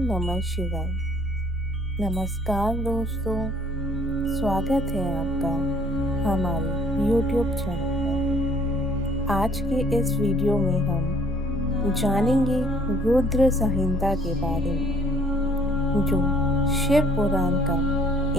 ओम नमः शिवाय। नमस्कार दोस्तों, स्वागत है आपका हमारे YouTube चैनल पर। आज के इस वीडियो में हम जानेंगे रुद्र संहिता के बारे में, जो शिव पुराण का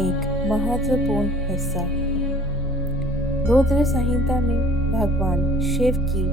एक महत्वपूर्ण हिस्सा है। रुद्र संहिता में भगवान शिव की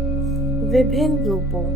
विभिन्न रूपों,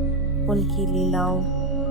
उनकी लीलाओं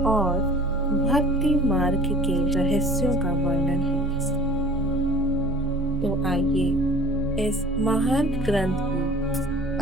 और भक्ति मार्ग के रहस्यों का वर्णन है। तो आइए इस महान ग्रंथ की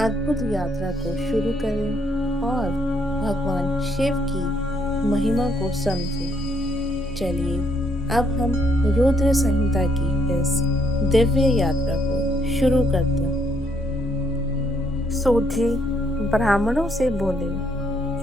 अद्भुत यात्रा को शुरू करें और भगवान शिव की महिमा को समझें। चलिए अब हम रुद्र संहिता की इस दिव्य यात्रा को शुरू करते हैं। सूत जी ब्राह्मणों से बोले,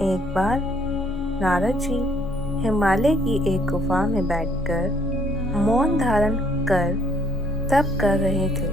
एक बार नारद जी हिमालय की एक गुफा में बैठकर मौन धारण कर तप कर रहे थे।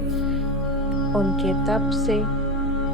उनके तप से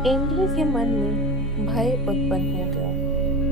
इंद्र के मन में भय उत्पन्न हो गया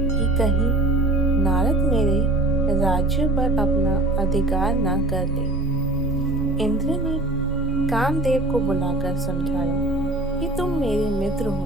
कि कहीं नारद मेरे राज्य पर अपना अधिकार न कर ले। इंद्र ने कामदेव को बुलाकर समझाया कि तुम मेरे मित्र हो,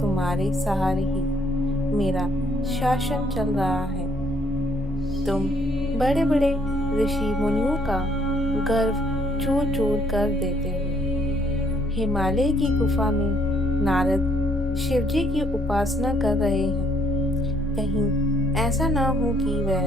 तुम्हारे सहारे ही मेरा शासन चल रहा है। तुम बड़े बड़े ऋषि मुनियों का गर्व चूर चूर कर देते हो। हिमालय की गुफा में नारद शिवजी की उपासना कर रहे हैं। कहीं ऐसा ना हो कि वह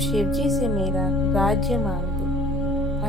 शिवजी से मेरा राज्य मांग दे।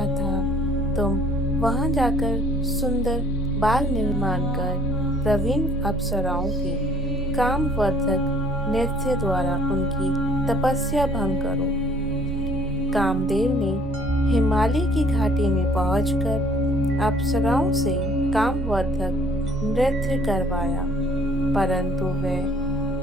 अतः तुम वहां जाकर सुंदर बाग निर्माण कर प्रवीण अप्सराओं के कामवर्धक नृत्य द्वारा उनकी तपस्या भंग करो। कामदेव ने हिमालय की घाटी में पहुंचकर अप्सराओं से कामवर्धक नृत्य करवाया, परंतु वे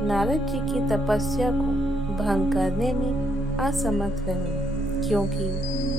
नारद जी की तपस्या को भंग करने में असमर्थ रहे, क्योंकि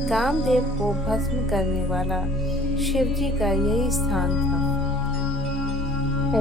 कामदेव को भस्म करने वाला शिवजी का यही स्थान था।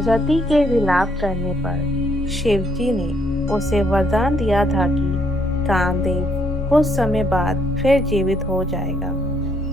रति के विलाप करने पर शिवजी ने उसे वरदान दिया था कि कामदेव कुछ समय बाद फिर जीवित हो जाएगा,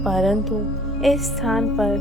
परंतु इस स्थान पर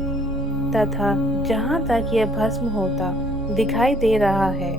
तथा जहाँ तक यह भस्म होता दिखाई दे रहा है,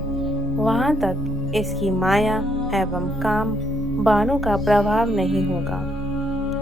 वहाँ तक इसकी माया एवं काम बाणों का प्रभाव नहीं होगा।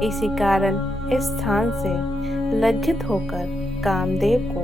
इसी कारण इस स्थान से लज्जित होकर कामदेव को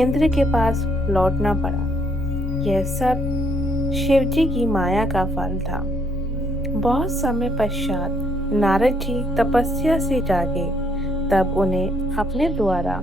इंद्र के पास लौटना पड़ा। यह सब शिवजी की माया का फल था। बहुत समय पश्चात नारद जी तपस्या से जागे, तब उन्हें अपने द्वारा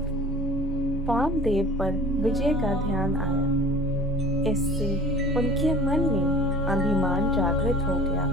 कामदेव पर विजय का ध्यान आया। इससे उनके मन में अभिमान जागृत हो गया।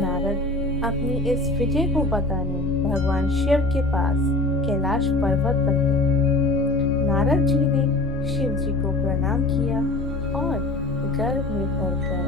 नारद अपनी इस विजय को बताने भगवान शिव के पास कैलाश पर्वत पर गए। नारद जी ने शिव जी को प्रणाम किया और गर्व में भरकर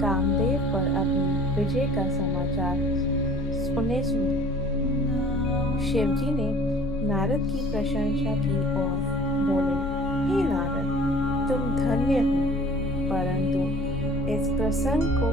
कामदेव पर अपनी विजय का समाचार सुने। शिव जी ने नारद की प्रशंसा की और बोले, हे नारद, तुम धन्य हो, परंतु इस प्रसंग को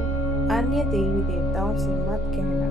अन्य देवी देवताओं से मत कहना,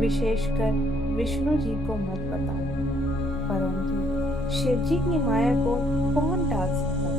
विशेषकर विष्णु जी को मत बताना, परंतु शिव जी की माया को कौन टाल सकता।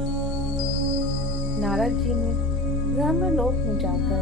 नारद जी ने ब्रह्मलोक में जाकर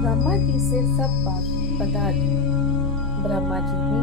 ब्रह्मा जी से सब बात बता दी। ब्रह्मा जी ने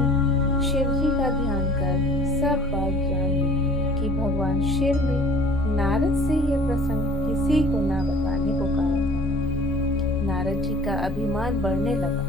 शिव जी का ध्यान कर सब बात जान ली कि भगवान शिव ने नारद से यह प्रसंग किसी को ना बताने को कहा था। नारद जी का अभिमान बढ़ने लगा।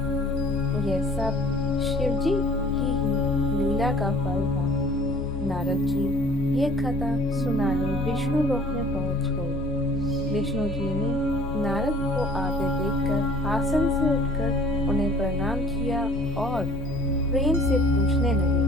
यह सब शिव जी की ही लीला का फल था। नारद जी ये कथा सुनाने विष्णु लोक में पहुंच गए। विष्णु जी ने नारद को आते देखकर आसन से उठकर उन्हें प्रणाम किया और प्रेम से पूछने लगे,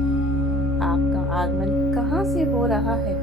आपका आगमन कहाँ से हो रहा है।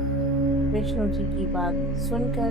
विष्णु जी की बात सुनकर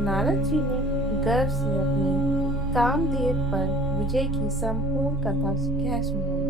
नारद जी ने गर्व से अपनी कामदेव पर विजय की संपूर्ण कथा कह सुनाई।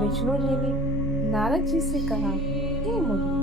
विष्णु जी ने नारद जी से कहा, हे मुनि,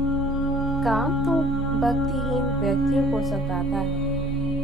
काम तो भक्तिहीन व्यक्तियों को सताता है,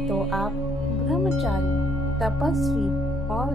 तो आप ब्रह्मचारी, तपस्वी और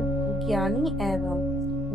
ज्ञानी एवं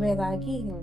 वैरागी हैं।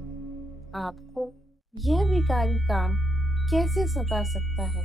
आपको यह विकारी काम कैसे सता सकता है?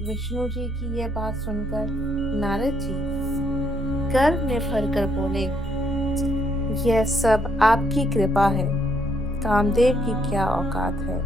विष्णु जी की यह बात सुनकर नारद जी गर्व में भरकर बोले, यह सब आपकी कृपा है। कामदेव की क्या औकात है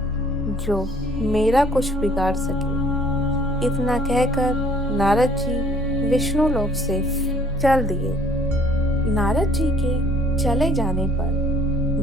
जो मेरा कुछ बिगाड़ सके। इतना कहकर नारद जी विष्णु लोक से चल दिए। नारद जी के चले जाने पर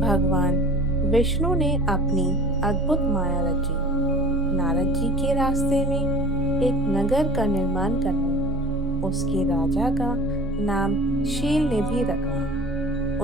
भगवान विष्णु ने अपनी अद्भुत माया रची। नारद जी के रास्ते में एक नगर का निर्माण करना। उसके राजा का नाम शीलनिधि रखा।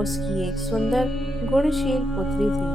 उसकी एक सुंदर गुणशील पुत्री थी।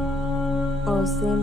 उस दिन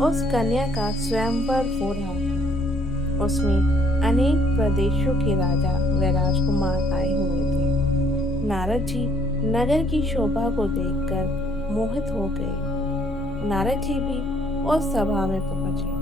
उस कन्या का स्वयंवर हो रहा था। उसमें अनेक प्रदेशों के राजा व राजकुमार आए हुए थे। नारद जी नगर की शोभा को देखकर मोहित हो गए। नारद जी भी उस सभा में पहुंचे।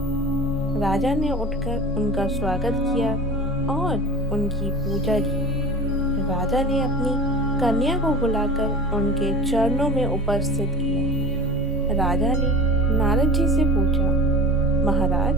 राजा ने उठकर उनका स्वागत किया और उनकी पूजा की। राजा ने अपनी कन्या को बुलाकर उनके चरणों में उपस्थित किया। राजा ने नारद जी से पूछा, महाराज,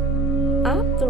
आप तो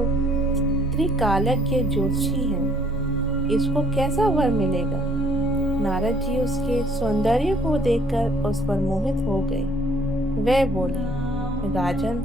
त्रिकालज्ञ ज्योतिषी हैं, इसको कैसा वर मिलेगा? नारद जी उसके सौंदर्य को देखकर उस पर मोहित हो गए। वे बोले, राजन,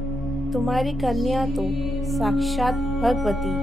तुम्हारी कन्या तो साक्षात भगवती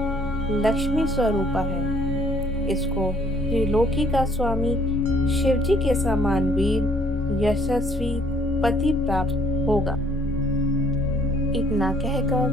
लक्ष्मी स्वरूपा है। इसको त्रिलोकी का स्वामी शिवजी के समान वीर यशस्वी पति प्राप्त होगा। इतना कहकर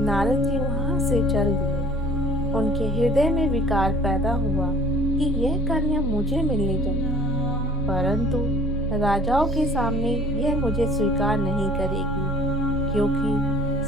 नारद जी वहां से चल दिए। उनके हृदय में विकार पैदा हुआ कि यह कन्या मुझे मिलनी चाहिए, परंतु राजाओं के सामने यह मुझे स्वीकार नहीं करेगी, क्योंकि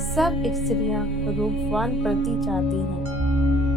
सब स्त्रियां रूपवान पति चाहती हैं।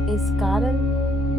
इस कारण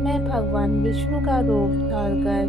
मैं भगवान विष्णु का रूप धारकर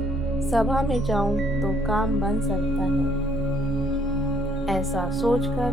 सभा में जाऊं तो काम बन सकता है। ऐसा सोचकर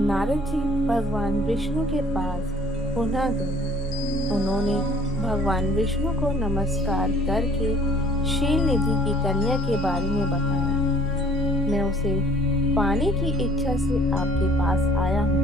नारद जी भगवान विष्णु के पास पुनः गए। उन्होंने भगवान विष्णु को नमस्कार करके शीलनिधि की कन्या के बारे में बताया। मैं उसे पाने की इच्छा से आपके पास आया हूँ।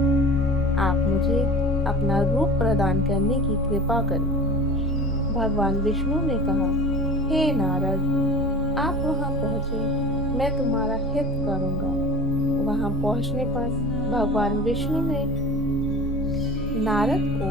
आप मुझे अपना रूप प्रदान करने की कृपा करें। भगवान विष्णु ने कहा, हे नारद, आप वहां पहुंचे, मैं तुम्हारा हित करूंगा। वहां पहुंचने पर भगवान विष्णु ने नारद को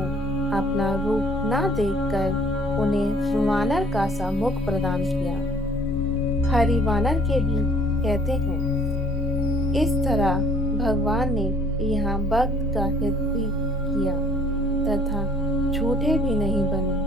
अपना रूप ना देखकर उन्हें वानर का सा मुख प्रदान किया। हरि वानर के भी कहते हैं। इस तरह भगवान ने यहाँ भक्त का हित भी किया तथा झूठे भी नहीं बने।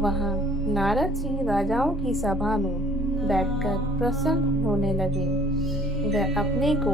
वहाँ नारद जी राजाओं की सभा में बैठकर प्रसन्न होने लगे। वह अपने को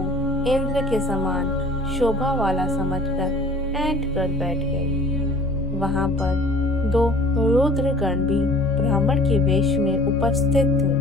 इंद्र के समान शोभा वाला समझकर ऐंठ कर बैठ गए। वहाँ पर दो रुद्रगण भी ब्राह्मण के वेश में उपस्थित थे।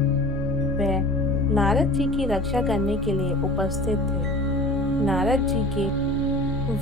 वह नारद जी की रक्षा करने के लिए उपस्थित थे। नारद जी के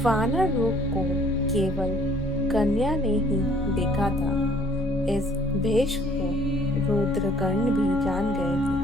वानर रूप को केवल कन्या ने ही देखा था। इस भेष को रुद्रगण भी जान गए थे।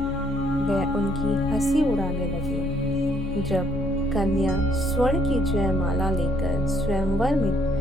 वह उनकी हंसी उड़ाने लगे। जब कन्या स्वर्ण की जयमाला लेकर स्वयंवर में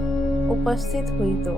उपस्थित हुई तो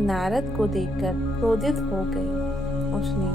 नारद को देखकर क्रोधित हो गई। उसने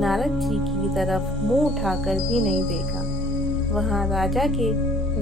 नारद जी की तरफ मुंह उठाकर भी नहीं देखा। वहां राजा के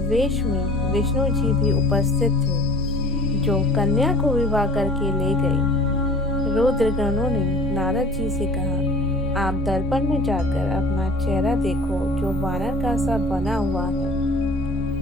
वेश में विष्णु जी भी उपस्थित थे, जो कन्या को विवाह करके ले गए। रुद्रगणों ने नारद जी से कहा, आप दर्पण में जाकर अपना चेहरा देखो जो वानर का सा बना हुआ है।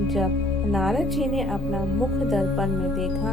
जब नारद जी ने अपना मुख दर्पण में देखा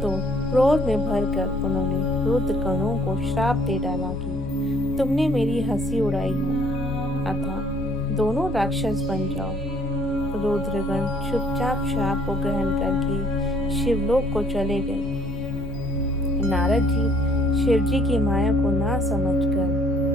तो क्रोध में भरकर उन्होंने रुद्रगणों को श्राप दे डाला कि तुमने मेरी हंसी उड़ाई है, अतः दोनों राक्षस बन जाओ। रुद्रगण चुपचाप श्राप को ग्रहण करके शिवलोक को चले गए। नारद जी शिवजी की माया को ना समझकर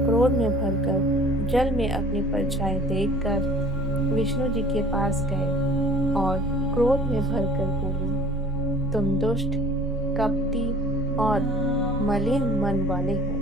क्रोध में भरकर जल में अपनी परछाई देखकर विष्णु जी के पास गए और क्रोध में भरकर बोले, तुम दुष्ट, कपटी और मलिन मन वाले हो।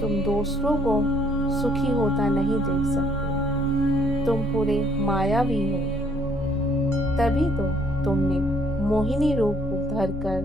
तुम दूसरों को सुखी होता नहीं देख सकते। तुम पूरे मायावी हो। तभी तो तुमने मोहिनी रूप धरकर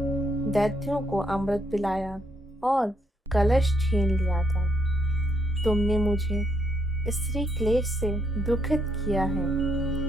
दैत्यों को अमृत पिलाया और कलश छीन लिया था। तुमने मुझे स्त्री क्लेश से दुखित किया है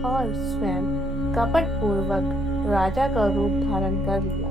और स्वयं कपट पूर्वक राजा का रूप धारण कर लिया।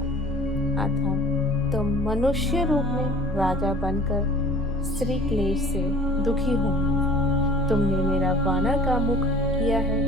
अतः तुम मनुष्य रूप में राजा बनकर स्त्री क्लेश से दुखी होंगे। तुमने मेरा वानर का मुख किया है,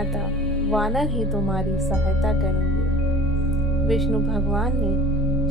अतः वानर ही तुम्हारी सहायता करेंगे। विष्णु भगवान ने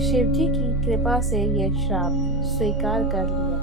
शिव जी की कृपा से यह श्राप स्वीकार कर लिया।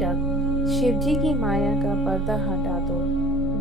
जब शिव जी की माया का पर्दा हटा तो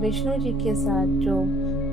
विष्णु जी के साथ जो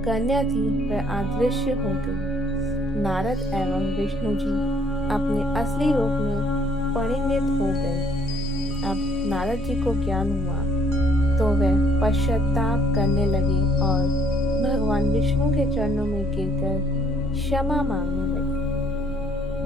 कन्या थी वह अदृश्य हो गई। नारद एवं विष्णु जी अपने असली रूप में परिणित हो गए। अब नारद जी को ज्ञान हुआ तो वह पश्चाताप करने लगे और भगवान विष्णु के चरणों में गिरकर क्षमा मांगने लगे।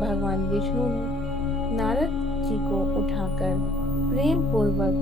भगवान विष्णु ने नारद जी को उठाकर प्रेम पूर्वक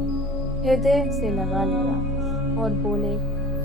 हृदय से लगा लिया और बोले,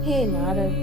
हे नारद,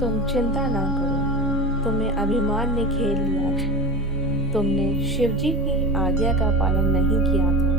तुम चिंता ना करो, तुम्हें अभिमान ने घेर लिया था। तुमने शिव जी की आज्ञा का पालन नहीं किया था,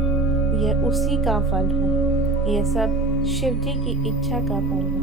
यह उसी का फल है। यह सब शिव जी की इच्छा का फल है।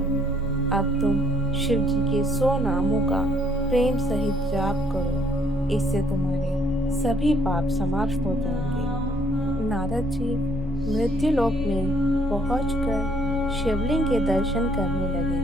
अब तुम शिव जी के 100 नामों का प्रेम सहित जाप करो, इससे तुम्हारे सभी पाप समाप्त हो जाएंगे। नारद जी मृत्युलोक में पहुंचकर शिवलिंग के दर्शन करने लगे।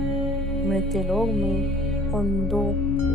मृत्युलोक में उन 2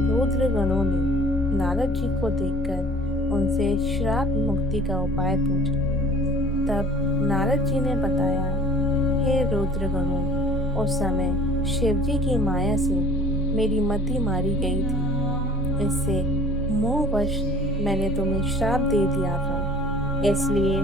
रुद्र गणों ने नारद जी को देखकर उनसे श्राप मुक्ति का उपाय पूछा। तब नारद जी ने बताया, हे रुद्र गणों, उस समय शिव जी की माया से मेरी मति मारी गई थी। इससे मोहवश मैंने तुम्हें श्राप दे दिया था। इसलिए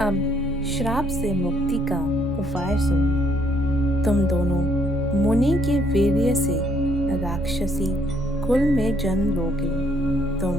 अब श्राप से मुक्ति का उपाय सुनो। तुम दोनों मुनि के वीर्य से राक्षसी कुल में जन्म लोगे। तुम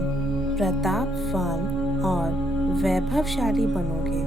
प्रतापवान और वैभवशाली बनोगे।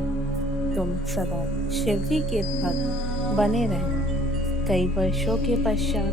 तुम सदा शिव जी के भक्त बने रहना। कई वर्षों के पश्चात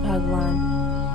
भगवान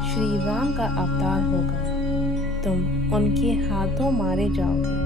श्री राम का अवतार होगा। तुम उनके हाथों मारे जाओगे,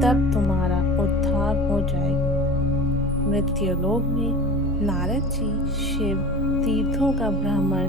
तब तुम्हारा उद्धार हो जाएगा। मृत्युलोक में नारद जी शिव तीर्थों का भ्रमण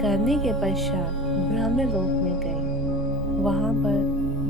करने के पश्चात ब्रह्मलोक में गए। वहां पर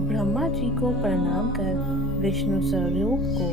ब्रह्मा जी को प्रणाम कर विष्णु स्वरूप को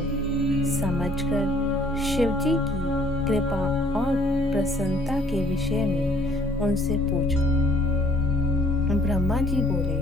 समझकर शिव जी की कृपा और प्रसन्नता के विषय में उनसे पूछा। ब्रह्मा जी बोले,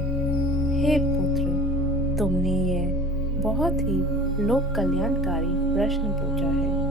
हे पुत्र, तुमने यह बहुत ही लोक कल्याणकारी प्रश्न पूछा है।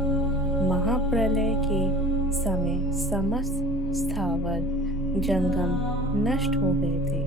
महाप्रलय के समय समस्त स्थावर जंगम नष्ट हो गए थे।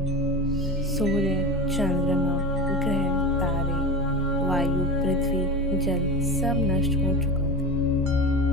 सूर्य, चंद्रमा, ग्रह, तारे, वायु, पृथ्वी, जल सब नष्ट हो चुका था।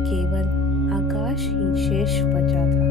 केवल आकाश ही शेष बचा था।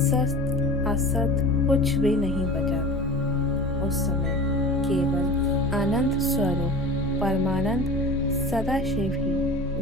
सत असत कुछ भी नहीं बचा था। उस समय केवल आनंद स्वरूप परमानंद सदाशिव ही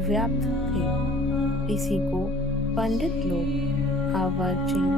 व्याप्त थे। इसी को पंडित लोग आवर्जन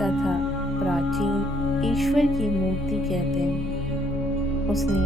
तथा प्राचीन ईश्वर की मूर्ति कहते हैं। उसने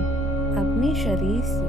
अपने शरीर से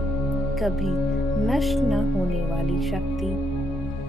कभी नष्ट न होने वाली शक्ति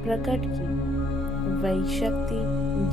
प्रकट की। वही शक्ति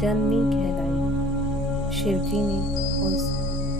जननी कहलाई। शिव जी ने उस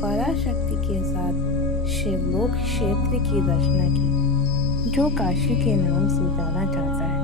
पराशक्ति के साथ शिवलोक क्षेत्र की रचना की, जो काशी के नाम से जाना जाता है।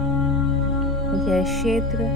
यह क्षेत्र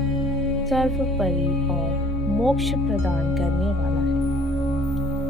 सर्वोपरि और मोक्ष प्रदान करने वाला है।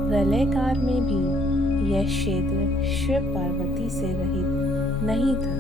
प्रलय काल में भी यह क्षेत्र शिव पार्वती से रहित नहीं था।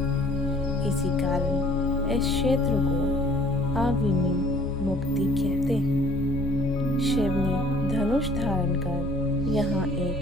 इसी कारण इस क्षेत्र को अविनी मुक्ति कहते हैं। शिव ने धनुष धारण कर यहाँ एक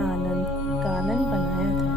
आनंद कानन बनाया था।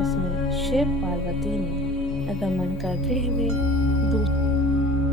उसमें शिव पार्वती ने रमन करते हुए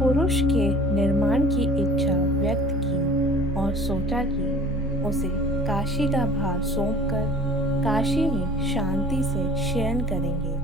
पुरुष के निर्माण की इच्छा व्यक्त की और सोचा कि उसे काशी का भार सौंपकर काशी में शांति से शयन करेंगे।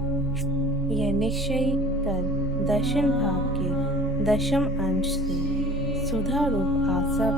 यह निश्चय कर दशम भाग के दशम अंश से सुधा रूप आसव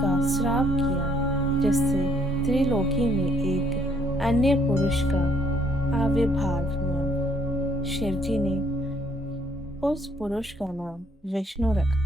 का श्राप किया, जिससे त्रिलोकी में एक अन्य पुरुष का आविर्भाव हुआ। शिवजी ने उस पुरुष का नाम विष्णु रखा।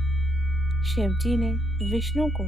शिवजी ने विष्णु को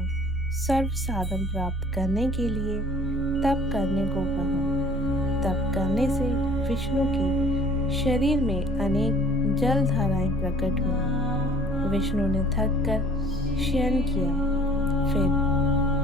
सर्व साधन प्राप्त करने के लिए तप करने को कहा। तप करने से विष्णु के शरीर में अनेक जल धाराएं प्रकट हुई। विष्णु ने थक कर शयन किया, फिर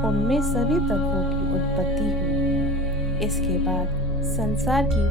उनमें सभी तत्वों की उत्पत्ति हुई। इसके बाद संसार की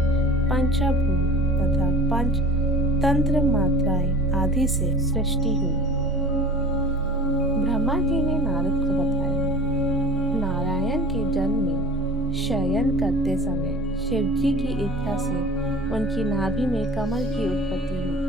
पंचभूत तथा पंच तंत्र मात्राएं आदि से सृष्टि हुई। ब्रह्मा जी ने नारद को बताया, नारायण के जन्म में शयन करते समय शिव जी की इच्छा से उनकी नाभि में कमल की उत्पत्ति हुई,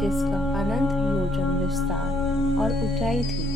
जिसका अनंत योजन विस्तार और ऊंचाई थी।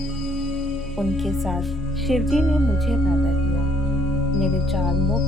उनके साथ शिवजी ने मुझे पैदा किया। मेरे चार मुख,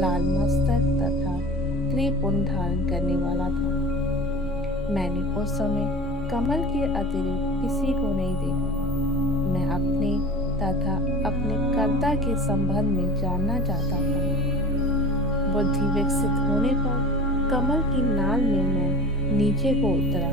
लाल मस्तक तथा त्रिपुंड धारण करने वाला था। मैंने उस समय कमल के अतिरिक्त किसी को नहीं देखा। मैं अपने तथा अपने कर्ता के संबंध में जानना चाहता था। बुद्धि विकसित होने पर कमल की नाल में मैं नीचे को उतरा।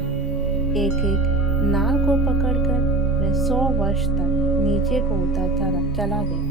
एक एक नाल को पकड़कर मैं 100 वर्ष तक नीचे को उतरता चला गया,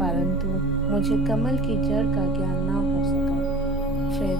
परंतु मुझे कमल की जड़ का ज्ञान न हो सका। फिर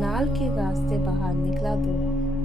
नाल के रास्ते बाहर निकला तो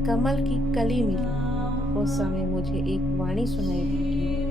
कमल की कली मिली। उस समय मुझे एक वाणी सुनाई दी कि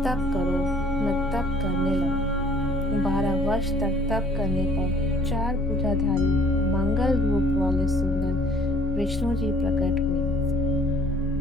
तप करो। मैं तप करने लगा। 12 वर्ष तक तप करने पर 4 पूजाधारी मंगल रूप वाले सुंदर विष्णु जी प्रकट हुए।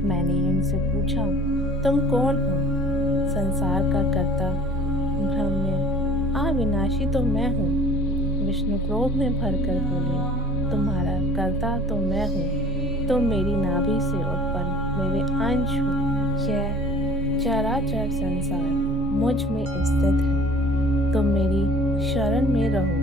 मैंने उनसे पूछा, तुम कौन हो? संसार का कर्ता ब्रह्म अविनाशी तो मैं हूँ। विष्णु क्रोध में भरकर बोले, तुम्हारा कर्ता तो मैं हूँ। तुम मेरी नाभि से उत्पन्न मेरे अंश हो। यह चराचर संसार मुझ में स्थित है। तुम मेरी शरण में रहो।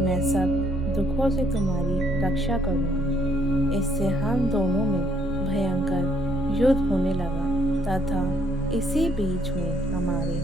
मैं सब दुखों से तुम्हारी रक्षा करूँगा। इससे हम दोनों में भयंकर युद्ध होने लगा तथा इसी बीच में हमारे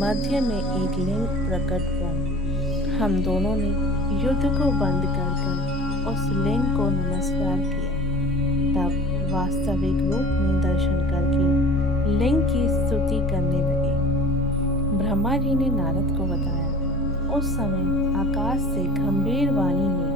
मध्य में एक लिंग प्रकट हुआ। हम दोनों ने युद्ध को बंद कर उस लिंग को नमस्कार किया। तब वास्तविक रूप में दर्शन करके लिंग की स्तुति करने लगे। ब्रह्मा जी ने नारद को बताया, उस समय आकाश से गंभीर वाणी में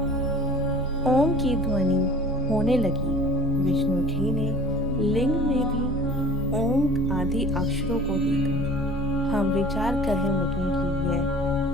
ओम की ध्वनि होने लगी। विष्णु जी ने लिंग में भी ओम आदि अक्षरों को देखा। हम विचार करने लगे कि यह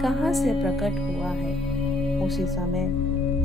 कहाँ से प्रकट हुआ है। उसी समय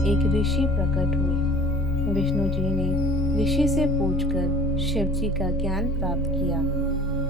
एक ऋषि प्रकट हुए। विष्णु जी ने ऋषि से पूछकर शिव जी का ज्ञान प्राप्त किया।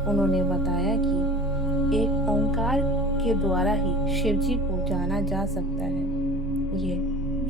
उन्होंने बताया कि एक ओंकार के द्वारा ही शिव जी को जाना जा सकता है। ये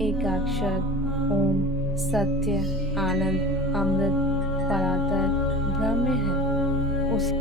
एकाक्षर ओम सत्य, आनंद, अमृत, परातर ब्रह्म है। उस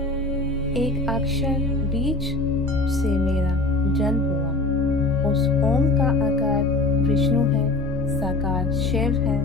एक अक्षर बीज से मेरा जन्म हुआ। उस ओम का आकार विष्णु है, साकार शिव है,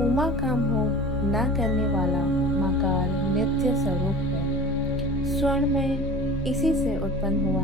उमा का मोह न करने वाला मकार नित्य स्वरूप है। स्वर्ण में इसी से उत्पन्न हुआ,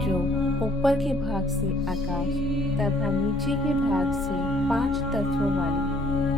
जो ऊपर के भाग से आकाश तथा नीचे के भाग से 5 तत्वों वाली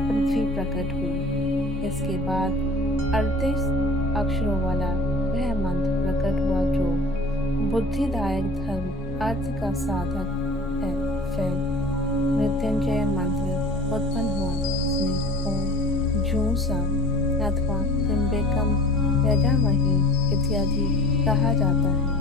पृथ्वी प्रकट हुई। इसके बाद 38 अक्षरों वाला वह मंत्र प्रकट हुआ, जो बुद्धिदायक धर्म अर्थ का साधक है। फिर मृत्युंजय मंत्र उत्पन्न हुआ, जिसमें ओम जूसा अथवा त्र्यंबकम यजामहे इत्यादि कहा जाता है।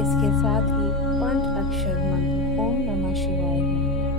इसके साथ ही 5 अक्षर मंत्र ओम नमः शिवाय है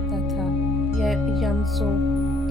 तथा यमसो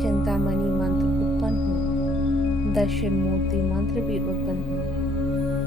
चिंतामणि मंत्र उत्पन्न हुआ। दक्षिण मूर्ति मंत्र भी उत्पन्न हुआ।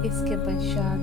इसके पश्चात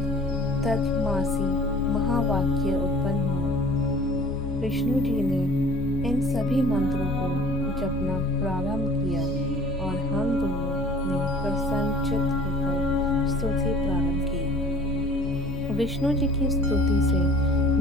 तत्मासी महावाक्य उत्पन्न हुआ। विष्णु जी ने इन सभी मंत्रों को जपना प्रारंभ किया और हम दोनों ने प्रसन्नचित्त होकर स्तुति प्रारंभ की। विष्णु जी की स्तुति से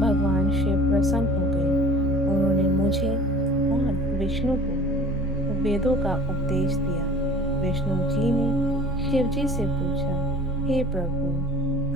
भगवान शिव प्रसन्न हो गए। उन्होंने मुझे और विष्णु को वेदों का उपदेश दिया। विष्णु जी ने शिव जी से पूछा, हे प्रभु,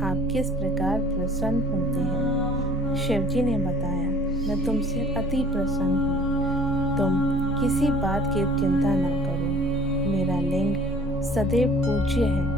आप किस प्रकार प्रसन्न होते हैं? शिव जी ने बताया, मैं तुमसे अति प्रसन्न हूँ। तुम किसी बात की चिंता न करो। मेरा लिंग सदैव पूज्य है।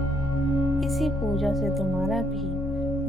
इसी पूजा से तुम्हारा भी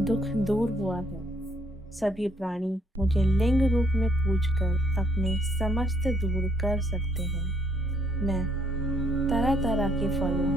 दुख दूर हुआ है। सभी प्राणी मुझे लिंग रूप में पूजकर अपने समस्त दूर कर सकते हैं। मैं तरह तरह के फलों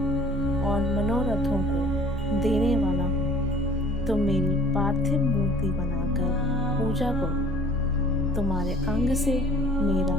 और मनोरथों को देने वाला हूँ। तुम मेरी पार्थिव मूर्ति बनाकर पूजा करो। तुम्हारे अंग से मेरा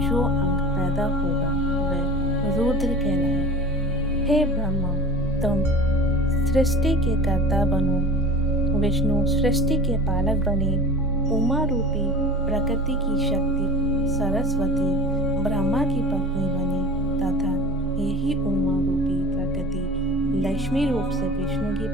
जो अंग पैदा होगा वह रुद्र कहलाए। हे ब्रह्मा, तुम सृष्टि के कर्ता बनो। विष्णु सृष्टि के पालक बने। उमा रूपी प्रकृति की शक्ति सरस्वती ब्रह्मा की पत्नी बने तथा यही उमा रूपी प्रकृति लक्ष्मी रूप से विष्णु की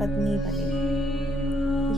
पत्नी बने।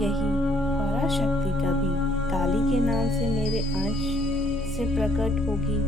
यही पराशक्ति कभी काली के नाम से मेरे अंश से प्रकट होगी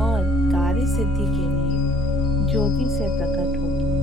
और कार्य सिद्धि के लिए ज्योति से प्रकट होगी।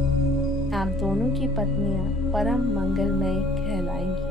आप दोनों की पत्नियां परम मंगलमय कहलाएंगी।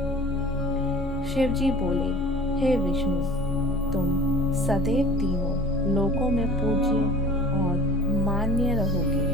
शिव जी बोले, हे विष्णु, तुम सदैव तीनों लोकों में पूज्य और मान्य रहोगे।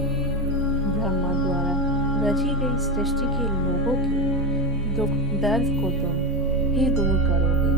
ब्रह्मा द्वारा रची गई सृष्टि के लोगों के दुख दर्द को तुम ही दूर करोगे।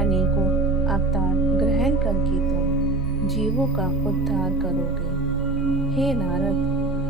अनेकों अवतार ग्रहण करके तुम जीवों का उद्धार करोगे। हे नारद,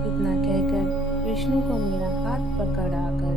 इतना कहकर विष्णु को मेरा हाथ पकड़ाकर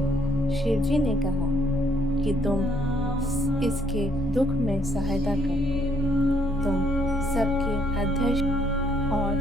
शिव जी ने कहा कि तुम इसके दुख में सहायता करो। तुम सबके अध्यक्ष और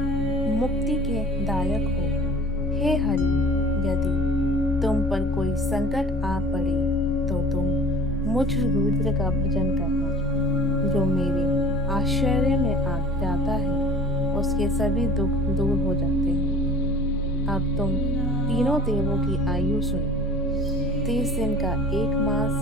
मुक्ति के दायक हो। हे हरि, यदि तुम पर कोई संकट आ पड़े तो तुम मुझ रुद्र का भजन करना। जो मेरे आश्रय में आ जाता है उसके सभी दुख दूर हो जाते हैं। अब तुम तीनों देवों की आयु सुनो। 30 दिन का 1 मास,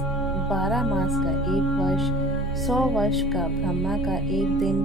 12 मास का 1 वर्ष, 100 वर्ष का ब्रह्मा का 1 दिन।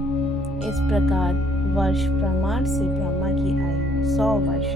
इस प्रकार वर्ष प्रमाण से ब्रह्मा की आयु 100 वर्ष,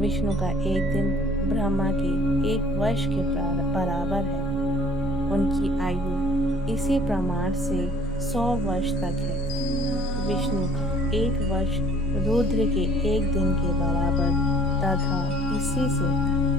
विष्णु का 1 दिन ब्रह्मा के 1 वर्ष के बराबर है। उनकी आयु इसी प्रमाण से 100 वर्ष तक है। विष्णु 1 वर्ष रुद्र के 1 दिन के बराबर तथा इसी से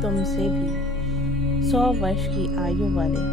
तुमसे भी 100 वर्ष की आयु वाले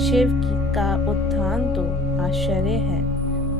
शिव की का उत्थान तो आश्चर्य है।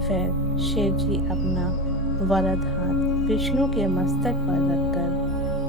फिर शिव जी अपना वरद हाथ विष्णु के मस्तक पर रखकर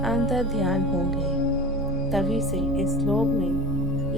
अंतर ध्यान हो गए। तभी से इस लोक में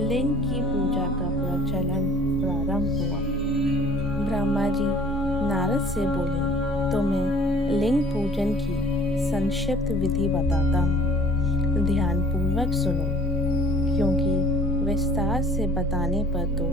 लिंग की पूजा का प्रचलन प्रारंभ हुआ। ब्रह्मा जी नारद से बोले, तो मैं लिंग पूजन की संक्षिप्त विधि बताता हूँ, ध्यान पूर्वक सुनो, क्योंकि विस्तार से बताने पर तो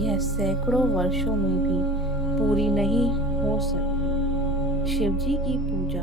यह सैकड़ों वर्षों में भी पूरी नहीं हो सकती। शिव जी की पूजा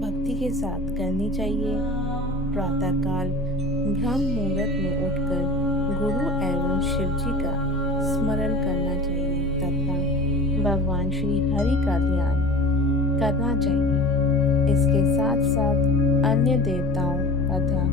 भक्ति के साथ करनी चाहिए। प्रातःकाल ब्रह्म मुहूर्त में उठकर गुरु एवं शिव जी का स्मरण करना चाहिए तथा भगवान श्री हरि का ध्यान करना चाहिए। इसके साथ साथ अन्य देवताओं तथा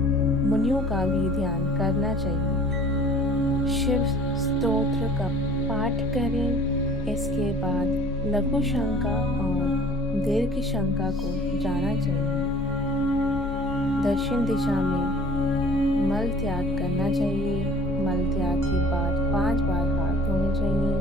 मुनियों का भी ध्यान करना चाहिए। शिव स्तोत्र का पाठ करें। इसके बाद लघु शंका और दीर्घ शंका को जाना चाहिए। दक्षिण दिशा में मल त्याग करना चाहिए। मल त्याग के बाद 5 बार हाथ धोने चाहिए।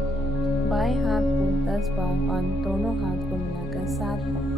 बाएं हाथ को 10 बार और दोनों हाथ को मिलाकर 7 बार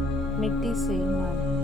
मिट्टी से मालिश,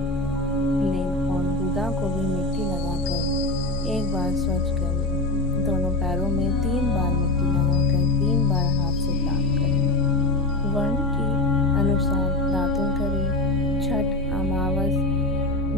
लिंग और गुदा को भी मिट्टी लगाकर 1 बार स्वच्छ करें। दोनों पैरों में 3 बार मिट्टी लगाकर 3 बार हाथ से साफ करें। वर्ण के अनुसार दातुन करें। छठ, अमावस,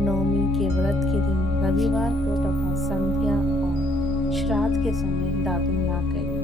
नवमी के व्रत के दिन, रविवार को तथा संध्या और श्राद्ध के समय दातुन ना करें।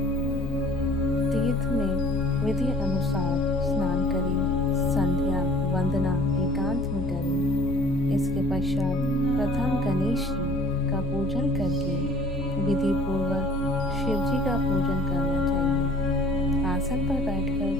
तीर्थ में विधि अनुसार स्नान करें। संध्या वंदना एकांत में करें। इसके पश्चात प्रथम गणेश जी का पूजन करके विधि पूर्वक शिव जी का पूजन करना चाहिए। आसन पर बैठकर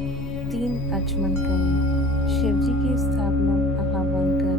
3 अचमन करें। शिव जी की स्थापना हवन कर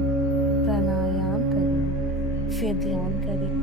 प्राणायाम करें, फिर ध्यान करें,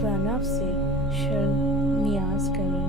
प्रणव से शिलान्यास करें,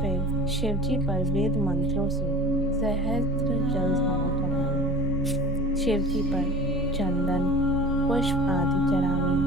फिर शिव जी पर वेद मंत्रों से सहस्त्र जल चढ़ाएं, शिव जी पर चंदन पुष्प आदि चढ़ावें,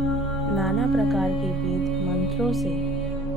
नाना प्रकार के वेद मंत्रों से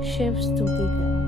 शिव स्तुति करें,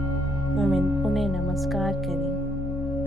उन्हें नमस्कार करें,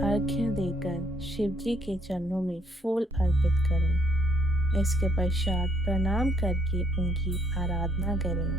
अर्घ्य देकर शिव जी के चरणों में फूल अर्पित करें। इसके पश्चात प्रणाम करके उनकी आराधना करें।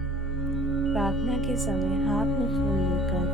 प्रार्थना के समय हाथ में फूल लेकर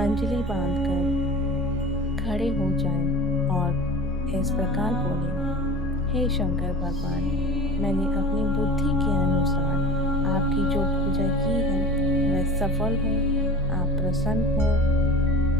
अंजलि बांधकर खड़े हो जाएं और इस प्रकार बोलें, हे शंकर भगवान, मैंने अपनी बुद्धि के अनुसार आपकी जो पूजा की है वह सफल हो, आप प्रसन्न हो।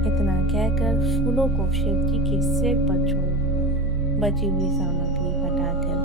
इतना कहकर फूलों को शिव जी के सिर पर छोड़ें, बची हुई सामग्री हटाकर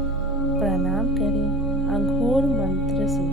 प्रणाम करें, अघोर मंत्र से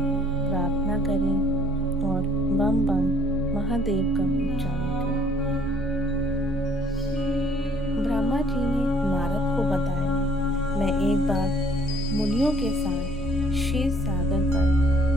प्रार्थना करें और बम बम महादेव का उच्चारण करें। ब्रह्मा जी ने नारद को बताया, मैं एक बार मुनियों के साथ क्षीर सागर पर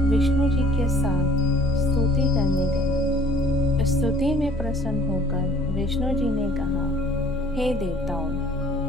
विष्णु जी के साथ स्तुति करने गया। स्तुति में प्रसन्न होकर विष्णु जी ने कहा, हे देवताओं,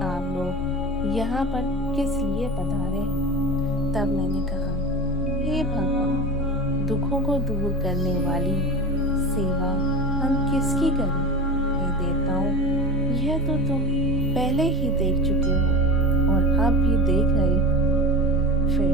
आप लोग यहाँ पर किस लिए पधारे हैं? तब मैंने कहा, हे भगवान, दुखों को दूर करने वाली सेवा हम किसकी करें? हे देवताओं, यह तो तुम पहले ही देख चुके हो और अब भी देख रहे हो, फिर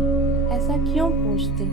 ऐसा क्यों पूछते?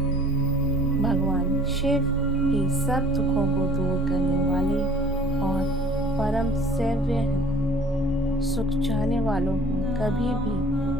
भगवान शिव ही सब दुखों को दूर करने वाले और परम सेव्य हैं। सुख चाहने वालों को कभी भी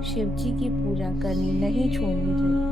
शिव जी की पूजा करनी नहीं छोड़नी चाहिए।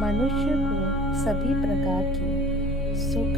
मनुष्य को सभी प्रकार के सुख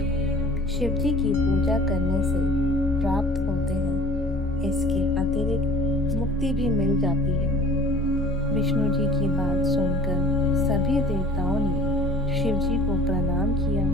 शिव जी की पूजा करने से प्राप्त होते हैं। इसके अतिरिक्त मुक्ति भी मिल जाती है। विष्णु जी की बात सुनकर सभी देवताओं ने शिव जी को प्रणाम किया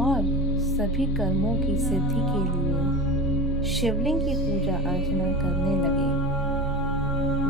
और सभी कर्मों की सिद्धि के लिए शिवलिंग की पूजा अर्चना करने लगे।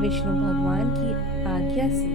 विष्णु भगवान की आज्ञा से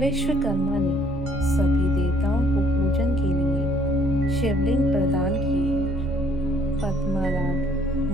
विश्वकर्मा ने सभी देवताओं को पूजन के लिए शिवलिंग प्रदान किए। पद्मराग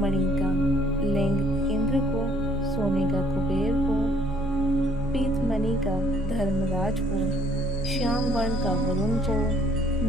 मणि का लिंग इंद्र को, सोने का कुबेर को, पीतमणि का धर्मराज को, श्याम वर्ण का वरुण को,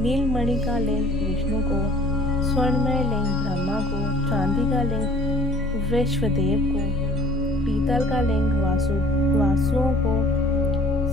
नीलमणि का लिंग विष्णु को, स्वर्णमय लिंग ब्रह्मा को, चांदी का लिंग विश्वदेव को, पीतल का लिंग वासुओं को,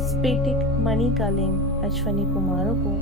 स्फटिक मणि का लिंग अश्वनी कुमारों को,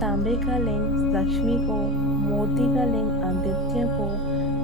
तांबे का लिंग लक्ष्मी को, मोती का लिंग आदित्य को,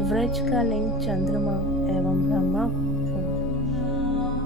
वृक्ष का लिंग चंद्रमा एवं ब्रह्मा को,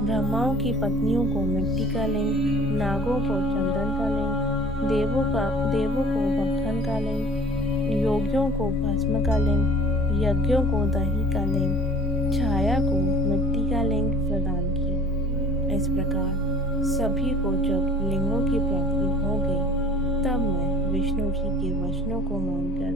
ब्रह्माओं की पत्नियों को मिट्टी का लिंग, नागों को चंदन का लिंग, देवों को मक्खन का लिंग, योगियों को भस्म का लिंग, यज्ञों को दही का लिंग, छाया को मिट्टी का लिंग प्रदान किया। इस प्रकार सभी को जब लिंगों की प्राप्ति हो गई, तब मैं विष्णु जी के वचनों को मानकर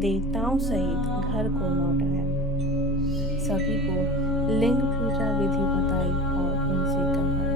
देवताओं सहित घर को लौट आया। सभी को लिंग पूजा विधि बताई और उनसे कहा,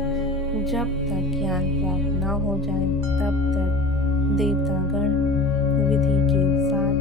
जब तक ज्ञान प्राप्त न हो जाए तब तक देवतागण विधि के साथ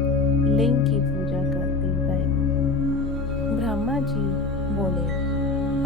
लिंग की पूजा करते रहे। ब्रह्मा जी बोले,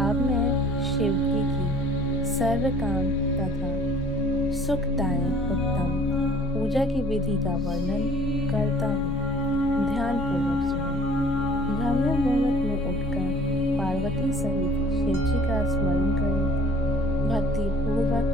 अब मैं शिव जी की सर्वकाम तथा सुखदायक उत्तम पूजा की विधि का वर्णन करता हूँ। ध्यान पूर्वक सुनो। ब्रह्म मुहूर्त में उठकर पार्वती सहित शिव जी का स्मरण करें। भक्ति पूर्वक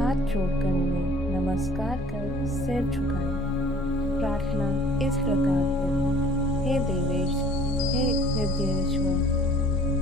हाथ जोड़कर उन्हें नमस्कार कर सिर झुकाएं। प्रार्थना इस प्रकार करें, हे देवेश, हे हृदयेश्वर,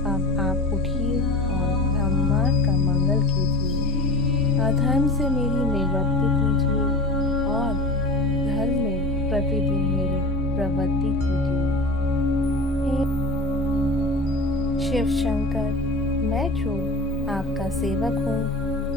अब आप उठिए और ब्रह्मांड का मंगल कीजिए। अधर्म से मेरी निवृत्ति कीजिए और धर्म में प्रतिदिन मेरी प्रवृत्ति कीजिए। शिव शंकर, मैं जो आपका सेवक हूँ,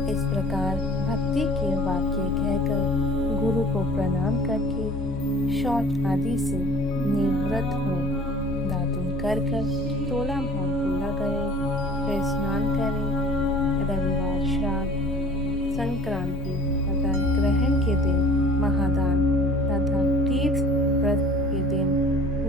इस प्रकार भक्ति के वाक्य कहकर गुरु को प्रणाम करके शौच आदि से निवृत्त हो दातुन कर तोला भाव पूरा करें। फिर स्नान करें। रविवार श्राद्ध, संक्रांति तथा ग्रहण के दिन महादान तथा तीर्थ व्रत के दिन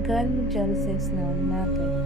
गर्म जल से स्नान न करें।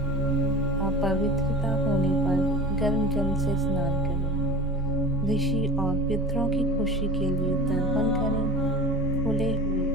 अपवित्रता होने पर गर्म जल से स्नान करें। ऋषि और पितरों की खुशी के लिए तर्पण करें। खुले हुए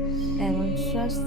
एवं स्वस्थ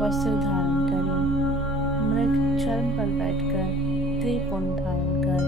वस्त्र धारण करें। मृग चर्म पर बैठकर त्रिपुंड धारण कर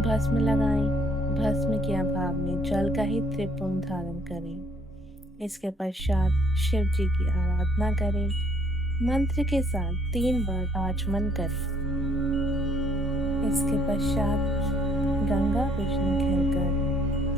भस्म लगाएं। भस्म के अभाव में जल का ही त्रिपुंड धारण करें। इसके पश्चात शिव जी की आराधना करें। मंत्र के साथ 3 बार आचमन करें। इसके पश्चात गंगा विष्णु कहकर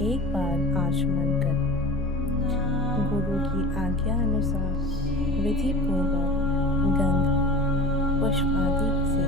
1 बार आचमन करें। गुरु की आज्ञा अनुसार विधि पूर्वक गंध पुष्प आदि से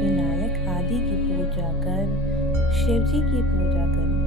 विनायक आदि की पूजा कर शिव जी की पूजा करें।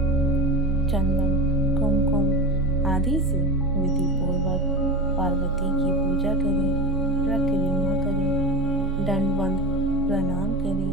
चंदन कुमकुम आदि से विधि पूर्वक पार्वती की पूजा करें। प्रक्रिया करें। दंडवत प्रणाम करें।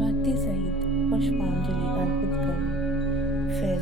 भक्ति सहित पुष्पांजलि अर्पित करें। फिर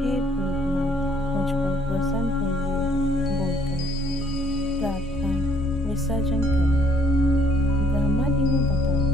हे भूतनाथ मुझ पर प्रसन्न होइए बोलकर प्रार्थना विसर्जन करें। ब्रह्मा जी ने बताया,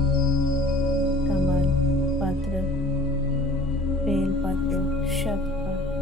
कमल पत्र, बेलपत्र, शतपत्र,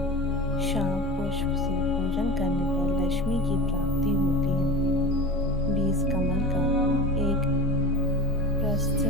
शाम पुष्प से पूजन करने पर लक्ष्मी की प्राप्ति होती है। 20 कमल का एक प्रस्थ,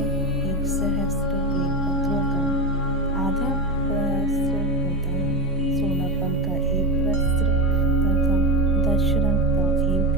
1 सहस्त्र बेलपत्रों का आधा प्रस्त्र होता है। 16 फल का 1 प्रस्त्र तथा 10 रंग का 1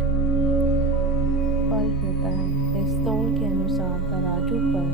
फल होता है। इस तौल के अनुसार तराजू पर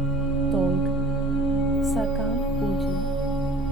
तौल सकाम पूजे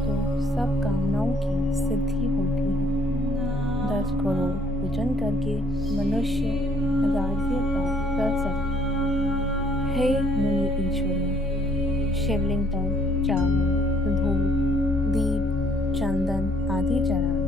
तो सब कामनाओं की सिद्धि होती है। 10 करोड़ पूजन करके मनुष्य राज्य प्राप्त कर सकता है। हे मुनि ईश्वरों, शिवलिंग पर चावल, धूप, दीप, चंदन आदि चढ़ाएं।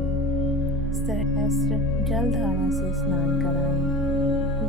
सहस्त्र जलधारा से स्नान कराएं।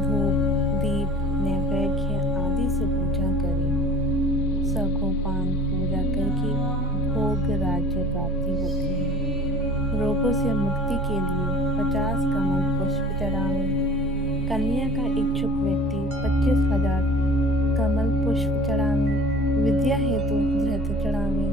धूप, दीप, नैवेद्य आदि से पूजा करें। सघोपान पूजा करके भोग राज्य प्राप्ति होती है। रोगों से मुक्ति के लिए 50 कमल पुष्प चढ़ावें। कन्या का इच्छुक व्यक्ति 25,000 कमल पुष्प चढ़ावें। विद्या हेतु धृत चढ़ावें।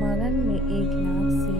मरण में 1 लाख से,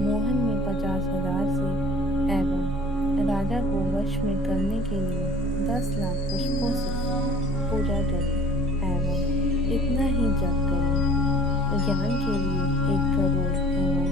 मोहन में 50,000 से एवं राजा को वश में करने के लिए 10 लाख पुष्पों से पूजा करें एवं इतना ही जप करें। ज्ञान के लिए 1 करोड़ एवं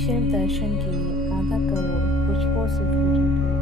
शिव दर्शन के लिए आधा करोड़ पुष्पों से पूजा करें।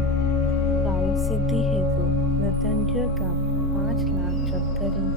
कार्य सिद्धि हेतु मृत्युंजय का 5 लाख जप करें।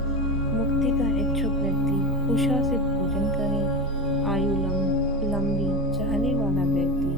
मुक्ति का इच्छुक व्यक्ति उषा से पूजन करें। आयु लंबी चाहने वाला व्यक्ति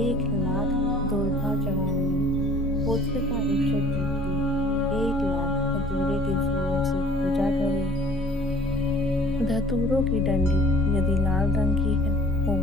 1 लाख दुर्भा चढ़ावे। पुत्र का इच्छुक व्यक्ति 1 लाख धतूरे के फूलों से पूजा करे। धतूरों की डंडी यदि लाल रंग की हो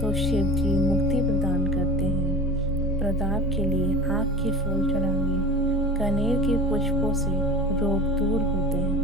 तो शिव जी मुक्ति प्रदान करते हैं। प्रताप के लिए आँख के फूल चढ़ावे। कनेर के पुष्पों से रोग दूर होते हैं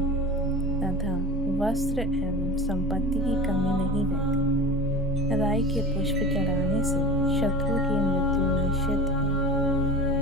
तथा वस्त्र एवं संपत्ति की कमी नहीं रहती। राई के पुष्प चढ़ाने से शत्रु की मृत्यु निश्चित है।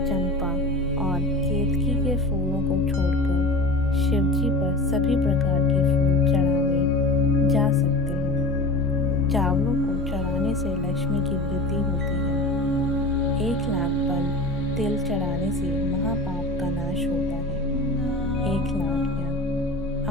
चंपा और केतकी के फूलों को छोड़कर शिव जी पर सभी प्रकार के फूल चढ़ावे जा सकते हैं। चावलों को चढ़ाने से लक्ष्मी की वृद्धि होती है। 1 लाख पल तिल चढ़ाने से महापाप का नाश होता है। 1 लाख या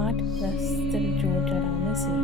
8 प्रस्त्र जो चढ़ाने से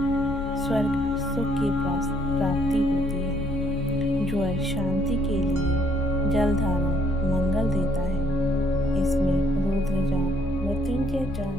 स्वर्ग सुख की प्राप्ति होती है। ज्वर शांति के लिए जलधारा मंगल देता है। इसमें रुद्र जाप, मृत्युंजय जाप,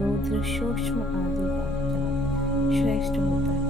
रुद्र सूक्ष्म आदि का जाप श्रेष्ठ होता है।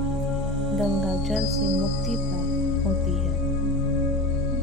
गंगा जल से मुक्ति प्राप्त होती है।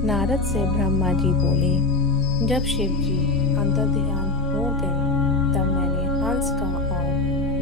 नारद से ब्रह्मा जी बोले, जब शिव जी अंतर्ध्यान हो गए तब मैंने हंस का और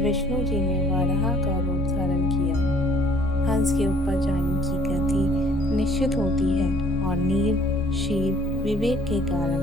विष्णु जी ने वराह का रूप धारण किया। हंस के ऊपर जाने की गति निश्चित होती है और नीर, शीर, विवेक के कारण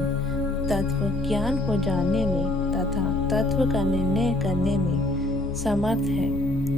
तत्व ज्ञान को जानने में तथा तत्व का निर्णय करने में समर्थ है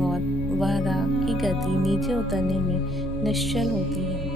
और वराह की गति नीचे उतरने में निश्चल होती है।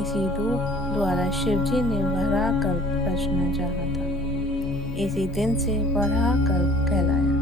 इसी रूप द्वारा शिवजी ने वराह कल्प रचना चाहा था। इसी दिन से वराह कल्प कहलाया।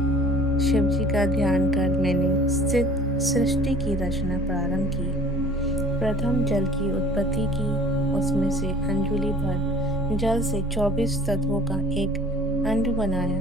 शिवजी का ध्यान कर मैंने स्थित सृष्टि की रचना प्रारंभ की। प्रथम जल की उत्पत्ति की, उसमें से अंजुलि भर जल से 24 तत्वों का एक अंड बनाया।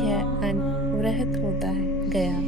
यह अंड वृहत होता है गया।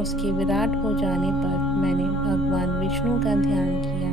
उसके विराट हो जाने पर मैंने भगवान विष्णु का ध्यान किया।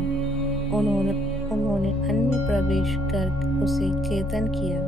उन्होंने अंड में प्रवेश कर उसे चेतन किया।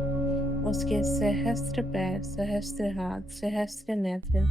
उसके सहस्त्र पैर, सहस्त्र हाथ, सहस्त्र नेत्र,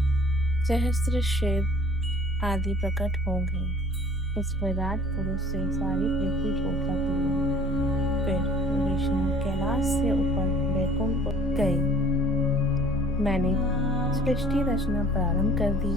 सहस्त्र शिर आदि प्रकट हो गए। इस विराट पुरुष से सारी पृथ्वी छोटा थी। फिर विष्णु कैलाश से ऊपर वैकुंठ गए। मैंने सृष्टि रचना प्रारंभ कर दी।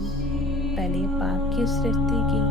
पहले पाप की सृष्टि की,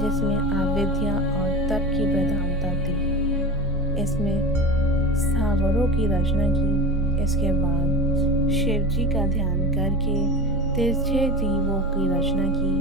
जिसमें आविद्या और तप की प्रधानता थी। इसमें स्थावरों की रचना की। इसके बाद शिवजी का ध्यान करके तिरछे जीवों की रचना की।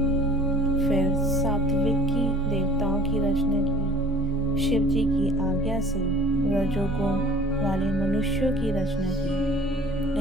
फिर सात्विकी देवताओं की रचना की। शिवजी की आज्ञा से रजोगुण वाले मनुष्यों की रचना की।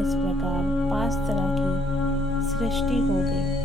इस प्रकार 5 तरह की सृष्टि हो गई।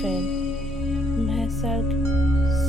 फिर मैं सर्ग,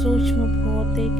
सूक्ष्म भौतिक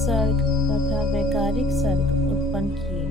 सर्ग तथा वैकारिक सर्ग उत्पन्न किए।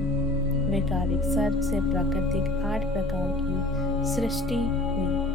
वैकारिक सर्ग से प्राकृतिक 8 प्रकार की सृष्टि हुई।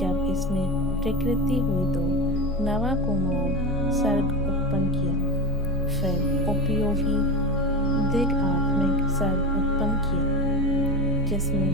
जब इसमें प्रकृति हुई तो नवा कुमार सर्ग उत्पन्न किया। फिर उपयोगी दिग आत्मिक सर्ग उत्पन्न किया, जिसमें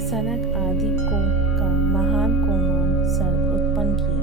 सनक आदि को का महान कुमार सर्ग उत्पन्न किया।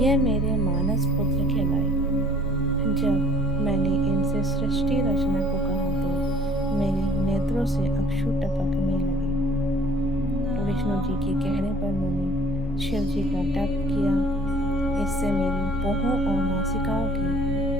यह मेरे मानस पुत्र कहलाए। जब मैंने इनसे सृष्टि रचना को कहा तो मेरे नेत्रों से अश्रु टपकने लगे। विष्णु जी के कहने पर मैंने शिव जी का तप किया। इससे मेरी भौहों और नासिकाओं के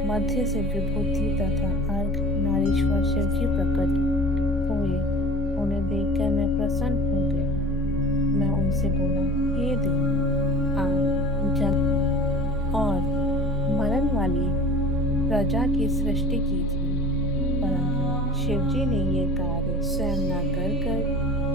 मध्य से विभूति तथा अर्घ नारीश्वर शिव जी प्रकट हुए। उन्हें देखकर मैं प्रसन्न हो गया। मैं उनसे बोला, हे देव, आप जल और मरण वाली प्रजा की सृष्टि कीजिए। परंतु शिवजी ने यह कार्य स्वयं न कर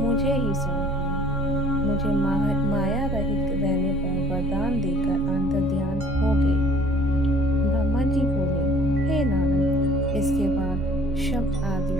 मुझे ही सौंप दिया। मुझे माया रहित रहने पर वरदान देकर अंतर्ध्यान हो गए। ब्रह्मा जी बोले, हे नारद, इसके बाद शब्द आदि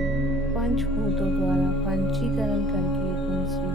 पंचभूतों द्वारा पंचीकरण करके उनसे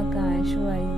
आकाश, वायु,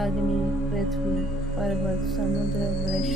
अग्नि, पृथ्वी, पर्वत, समुद्र, वृक्ष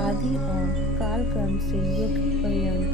आदि और कालक्रम से युग पर्यंत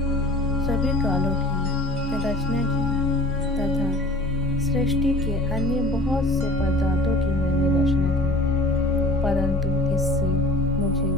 सभी कालों की रचना की तथा सृष्टि के अन्य बहुत से पदार्थों की मैंने रचना की। परंतु इससे मुझे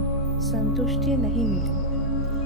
संतुष्टि नहीं मिली।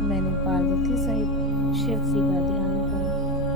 मैंने पार्वती सहित शिव जी का ध्यान कर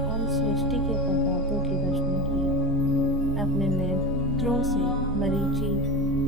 उन सृष्टि के पदार्थों की रचना की। अपने नेत्रों से मरीचि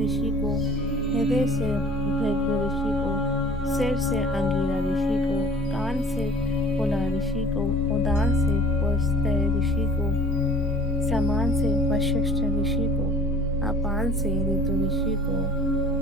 ऋषि को, हृदय से भृगु ऋषि को, सिर से अंगिरा ऋषि को, कान से पुला ऋषि को, उदान से पुलस्त्य ऋषि को, समान से वशिष्ठ ऋषि को, अपान से ऋतु ऋषि को,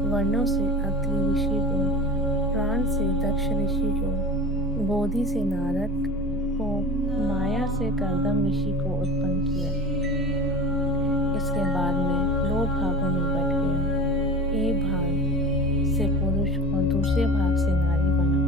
वर्णों से अत्रि ऋषि को, प्राण से दक्ष ऋषि को, बोधि से नारद को, माया से कर्दम ऋषि को उत्पन्न किया। इसके बाद में 2 भागों में बट गया। एक भाग से पुरुष और दूसरे भाग से नारी बना,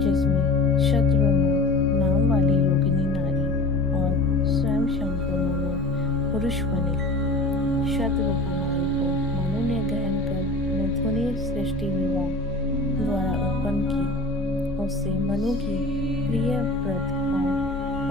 जिसमें शत्रुघ्न नाम वाली योगिनी नारी और स्वयं शंभु पुरुष बने। शत्रुघ्न नारी को मनु ने ग्रहण कर मिथुनी सृष्टि विवाह द्वारा उत्पन्न की। उससे मनु की प्रिय व्रत और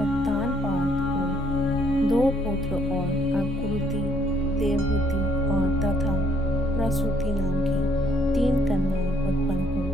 उत्तानपाद को 2 पुत्र और आकृति, देवहूति और तथा प्रसूति नाम की 3 कन्याएं उत्पन्न हुई।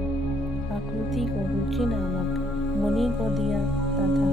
आकृति को रुचि नामक मुनि को दिया तथा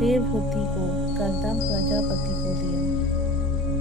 देवहूति को कर्दम प्रजापति को दिया।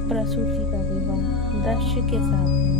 प्रसूति का विवाह दक्ष के साथ हुआ।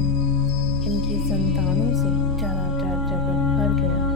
इनकी संतानों से चराचर जगत भर गया।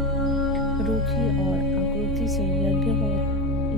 रुचि और आकृति से यज्ञ हो।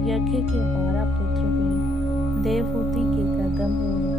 यज्ञ के 12 पुत्र हुए। देवहूति के कर्दम हुए।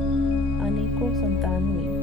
अनेकों संतान हुए।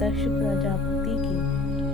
दक्ष प्रजापति के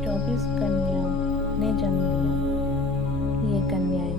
24 कन्याओं ने जन्म लिया। ये कन्याएं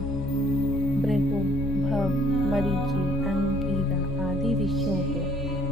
भृगु, भव, मरीचि, अंगिरा आदि ऋषियों को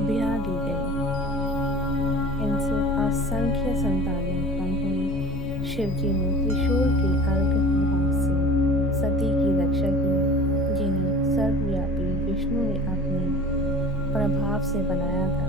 ब्याह दी गई। इनसे असंख्य संतानें उत्पन्न हुई। शिवजी ने त्रिशूल के अर्घभाग से सती की रक्षा की, जिन्हें सर्वव्यापी विष्णु ने अपने प्रभाव से बनाया था।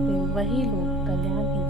फिर वही लोग कल्याण भी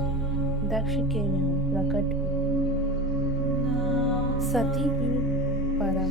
दक्ष के यहाँ प्रकट हुए। सती की परा,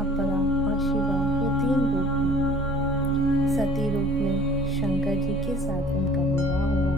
अपरा और शिवा ये 3 रूप हैं। सती रूप में शंकर जी के साथ उनका विवाह हुआ।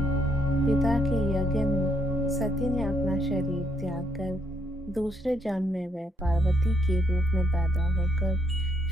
पिता के यज्ञ में सती ने अपना शरीर त्याग कर दूसरे जन्म में वह पार्वती के रूप में पैदा होकर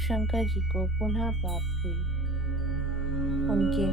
शंकर जी को पुनः प्राप्त हुई। उनके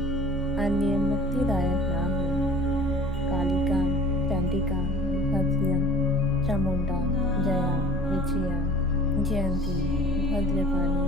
अन्य मुक्तिदायक नाम हैं कालिका, चंडिका, भद्रिया, चामुंडा, जया, विजया, जयंती, भद्रकाली,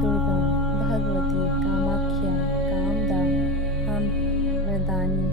दुर्गा, भगवती, कामाख्या, कामदा, वरदानी,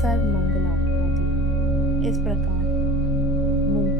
सर्वमंगला आदि। इस प्रकार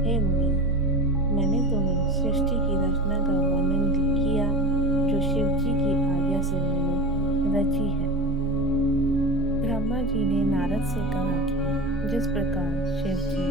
हे मुनि, मैंने तुम्हें सृष्टि की रचना का वर्णन किया जो शिव जी की आज्ञा से मैंने रची है। ब्रह्मा जी ने नारद से कहा कि जिस प्रकार शिव जी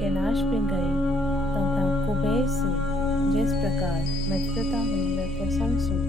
कैलाश पे गए तथा कुबेर से जिस प्रकार मित्रता हुई वह प्रसंग सुन।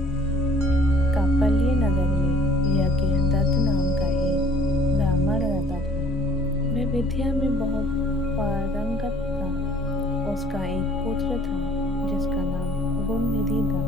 कापल्य नगर में यज्ञदत्त नाम का एक ब्राह्मण रहता था। वह विद्या में बहुत पारंगत था। उसका एक पुत्र था जिसका नाम गुणनिधि था।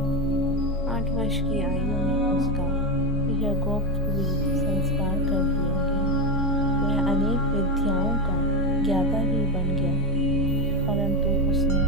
8 वर्ष की आयु में उसका यज्ञोपवीत संस्कार कर दिया गया। वह अनेक विद्याओं का ज्ञाता भी बन गया, परंतु उसने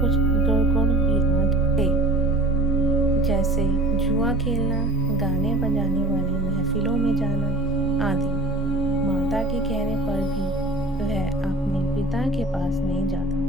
कुछ दुर्गुण भी आदते, जैसे जुआ खेलना, गाने बजाने वाली महफिलों में जाना आदि। माता के कहने पर भी वह अपने पिता के पास नहीं जाता।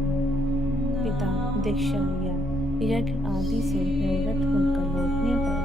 पिता दीक्षा या यज्ञ आदि से निवृत्त होकर लौटने पर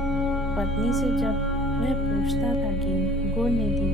पत्नी से जब वह पूछता था कि गुणनिधि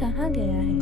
कहाँ गया है,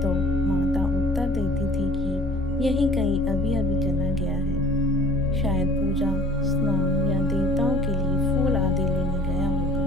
तो माता उत्तर देती थी कि यही कहीं अभी अभी चला गया है, शायद पूजा, स्नान या देवताओं के लिए फूल आदि लेने गया होगा।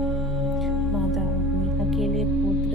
माता अपने अकेले पुत्र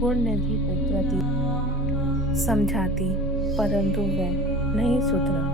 गुणनिधि को प्रति समझाती, परंतु वह नहीं सुधरा।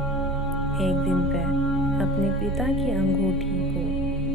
एक दिन वह अपने पिता की अंगूठी को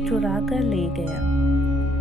चुरा कर ले गया।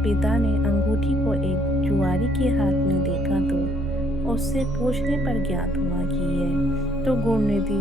पिता ने अंगूठी को एक जुआरी के हाथ में देखा तो उससे पूछने पर ज्ञात हुआ कि यह तो गुणनिधि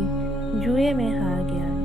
जुए में हार गया है।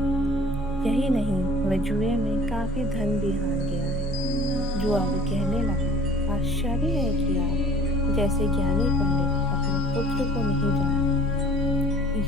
यही नहीं, वह जुए में काफी धन भी हार गया है। जुआरी कहने लगा, आश्चर्य है कि आप जैसे ज्ञानी पंडित अपने पुत्र को नहीं जानते।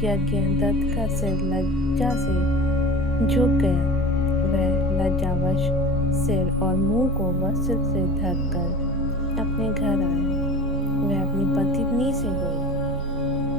यज्ञदत्त का सिर लज्जा से झुक गया। वह लज्जावश सिर और मुंह को वस्त्र से ढककर अपने घर आया। वह अपनी पत्नी से बोला,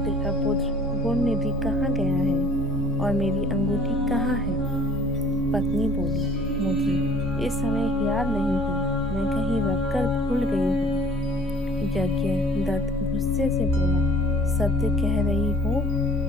तेरा पुत्र गुणनिधि कहाँ गया है और मेरी अंगूठी कहाँ है? पत्नी बोली, मुझे इस समय याद नहीं है, मैं कहीं रखकर भूल गई हूँ। यज्ञदत्त गुस्से से बोला, सत्य कह रही हो?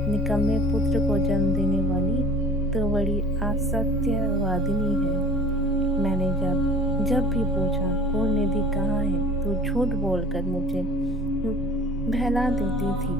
निकम्मे पुत्र को जन्म देने वाली तो बड़ी असत्यवादिनी है। मैंने जब भी पूछा गुणनिधि कहाँ है तो झूठ बोलकर मुझे बहला देती थी।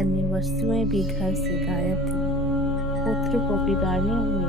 अन्य वस्तुएं भी घर से गायब थी। पुत्र को बिगाड़ने में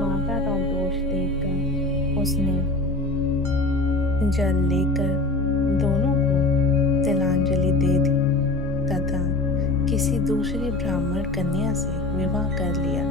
माता का दोष देखकर उसने जल लेकर दोनों को तिलांजलि दे दी तथा किसी दूसरे ब्राह्मण कन्या से विवाह कर लिया।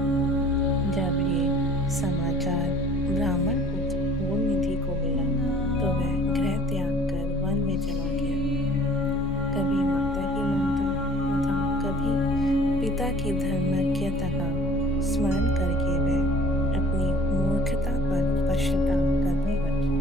जब ये समाचार ब्राह्मण पुत्र गुणनिधि को मिला तो वह गृह त्याग कर वन में चला गया। कभी माता की ममता तथा कभी पिता की धर्मज्ञता का स्मरण करके वह अपनी मूर्खता पर पश्चाताप करने लगी।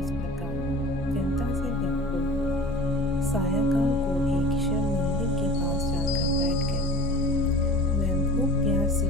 इस प्रकार चिंता से व्याकुल सायकाल को एक शिव मंदिर के पास जाकर बैठ गया। वह भूख प्यास से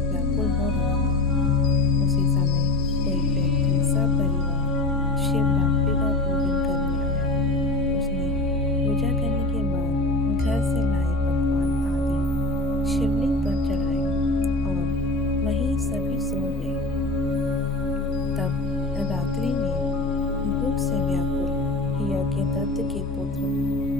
दत्त के पुत्र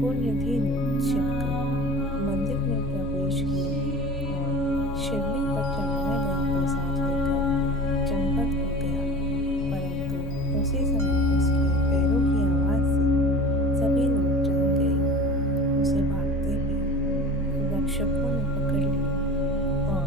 गुरुनिधि ने छिपकर मंदिर में प्रवेश किया और शिवलिंग पर चढ़ाया गया प्रसाद लेकर चंपत हो गया, परंतु उसी समय उसके पैरों की आवाज से सभी लोग जाग गए। उसे भागते हुए रक्षकों ने पकड़ लिया और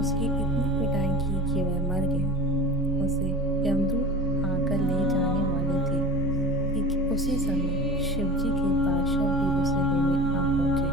उसकी इतनी पिटाई की कि वह मर गया। उसे यमदूत आकर ले जाने वाले थे कि उसी समय शिवजी के पार्षद भी उसे लेने आ पहुंचे।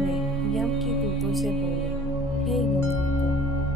वे यम के दूतों से बोले, हे यमदूतों,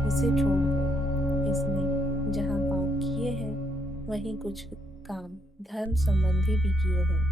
इसे छोड़ दो। इसने जहाँ पाप किए हैं वहीं कुछ काम धर्म संबंधी भी किए हैं,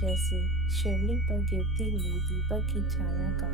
जैसे शिवलिंग पर गिरती हुई दीपक की छाया का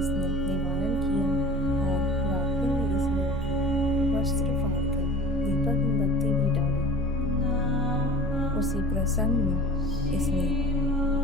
इसने निवारण किया और रात्रि में इसने वस्त्र फाड़कर दीपक में बत्ती भी डाली। उसी प्रसंग में इसने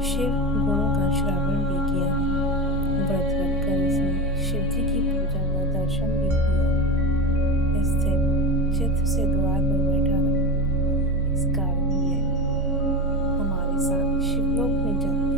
शिव गुणों का श्रवण भी किया है। व्रत रखकर इसने शिव जी की पूजा व दर्शन भी किया। स्थिर चित्त से द्वार पर बैठा रहा। इस कारण यह हमारे साथ शिवलोक में जन्मा।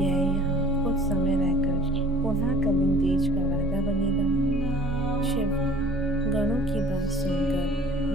यह यहाँ कुछ समय रहकर पुनः कलिंग देश का राजा बनेगा। शिव गणों की बात सुनकर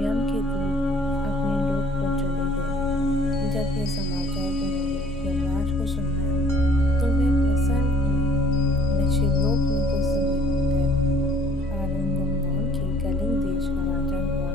यम के दूत अपने लोक को चले गए। जब यह समाचार उन्होंने यमराज को सुनाया तो वे प्रसन्न हुए। वे शिवलोक में कुछ समय रहकर आनंदम नाम के कलिंग देश का राजा हुआ।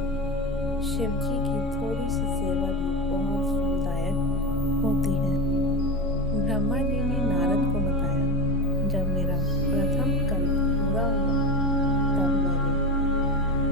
शिव जी की थोड़ी सी सेवा भी बहुत फलदायक होती है। ब्रह्मा जी ने नारद को बताया, जब मेरा प्रथम कल्प पूरा हुआ तब मैंने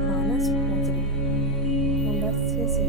मानस पुत्र पुलस्त्य से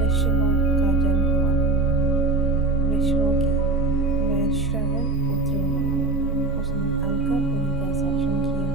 विश्व का जन्म हुआ। विष्णु की वैश्रवण पुत्र हुआ। उसने अलकापुरी का शासन किया।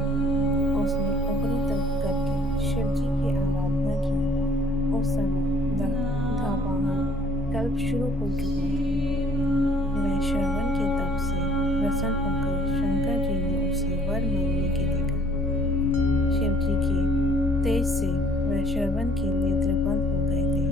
उसने अग्नि तप करके शिव जी की आराधना की। उस समय धावाहन कल्प शुरू हो चुका था। वैश्रवण के तप से प्रसन्न होकर शंकर जी ने उसे वर मांगने के लिए कहा। शिव जी के तेज से वैश्रवण के नेत्र बंद हो गए थे।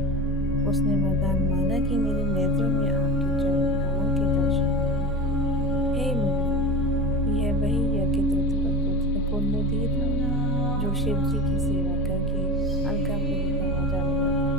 उसने वरदान मांगा कि मेरे नेत्रों में आपके चरण कमल के दर्शन हों। हे मुनि, यह वही यज्ञदत्त का पुत्र गुरुनिधि था जो शिव जी की सेवा करके अलकापुरी का राजा बना था।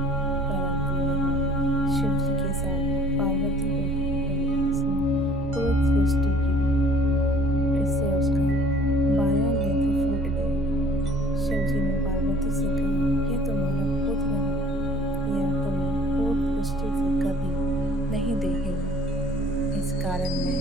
परंतु यहाँ शिव जी के साथ पार्वती को क्रोध सृष्टि की। इससे उसका बायां नेत्र फूट गया। शिव जी ने पार्वती से कहा, यह तुम्हारा पुत्र है, यह तुम्हें क्रोध दृष्टि से कभी नहीं देखेगा। इस कारण मैं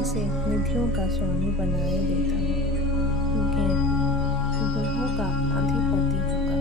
इसे निधियों का स्वामी बनाए देता हूँ, ग्रहों का अधिपति होगा।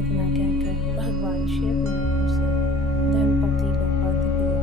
इतना कहकर भगवान शिव ने उसे धनपति का पद दिया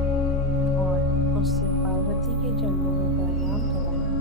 और उससे पार्वती के चरणों में प्रणाम कराया।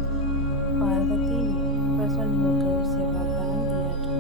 पार्वती ने प्रसन्न होकर उसे वरदान दिया कि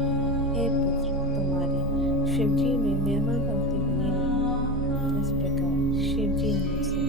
हे पुत्र, तुम्हारी शिवजी में निर्मल भक्ति बनी रही। इस प्रकार शिवजी ने उसे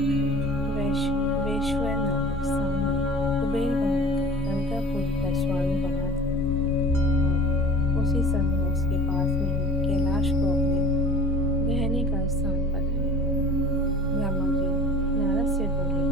वैश्वर नामक स्थान में कुबेर बनाकर अलकापुरी का स्वामी बना दिया। उसी समय उसके पास में ही कैलाश को अपने रहने का स्थान बनाया। ब्रह्मा जी नारद से बोले,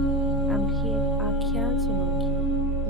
अब ये आख्यान सुनो कि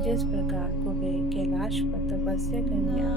जिस प्रकार कुबेर कैलाश पर तपस्या करने आया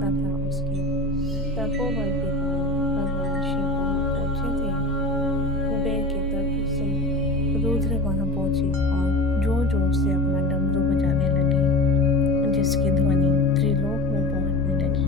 तथा उसके तपोबल के कारण भगवान शिव वहाँ पहुंचे थे। कुबेर के तप से रुद्र वहाँ पहुंचे और जोर जोर से अपना डमरू बजाने लगे, जिसकी ध्वनि त्रिलोक में पहुंचने लगी।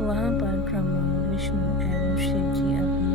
वहाँ पर ब्रह्मा, विष्णु एवं शिव जी अपनी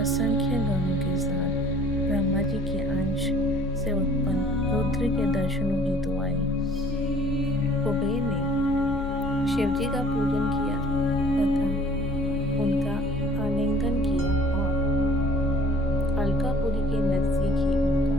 असंख्य गणों के साथ ब्रह्मा जी के अंश से उत्पन्न रुद्र के दर्शनों हेतु आए। कुबेर ने शिव जी का पूजन किया तथा उनका आलिंगन किया और अलकापुरी के नजदीक ही उनका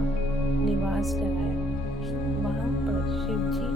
निवास कराया। वहां पर शिव जी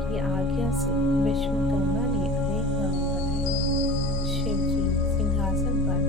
की आज्ञा से विश्वकर्मा ने अनेक भवन बनाए। शिव जी सिंहासन पर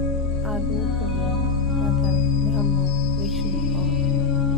आरूढ़ हुए तथा ब्रह्मा, विष्णु और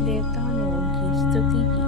देवताओं ने उनकी स्तुति की।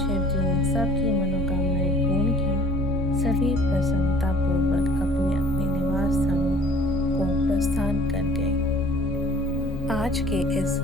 शिव जी ने सबकी मनोकामनाएं पूर्ण की। सभी प्रसन्नता पूर्वक अपने अपने निवास स्थानों को प्रस्थान कर गए। आज के इस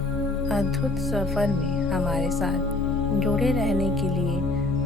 अद्भुत सफ़र में हमारे साथ जुड़े रहने के लिए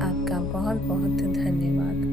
आपका बहुत बहुत धन्यवाद।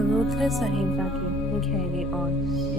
रुद्र संहिता के गहरे और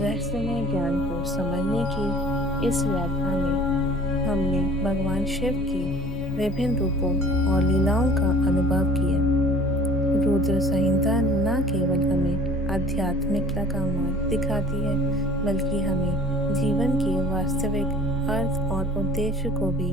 रहस्यमय ज्ञान को समझने की इस यात्रा में हमने भगवान शिव की विभिन्न रूपों और लीलाओं का अनुभव किया। रुद्र संहिता न केवल हमें आध्यात्मिकता का मार्ग दिखाती है, बल्कि हमें जीवन के वास्तविक अर्थ और उद्देश्य को भी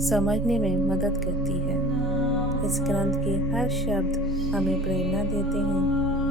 समझने में मदद करती है। इस ग्रंथ के हर शब्द हमें प्रेरणा देते हैं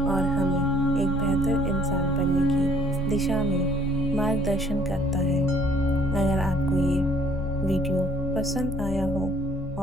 और हमें एक बेहतर इंसान बनने की दिशा में मार्गदर्शन करता है। अगर आपको ये वीडियो पसंद आया हो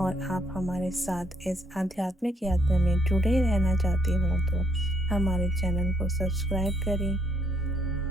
और आप हमारे साथ इस आध्यात्मिक यात्रा में जुड़े रहना चाहते हो तो हमारे चैनल को सब्सक्राइब करें,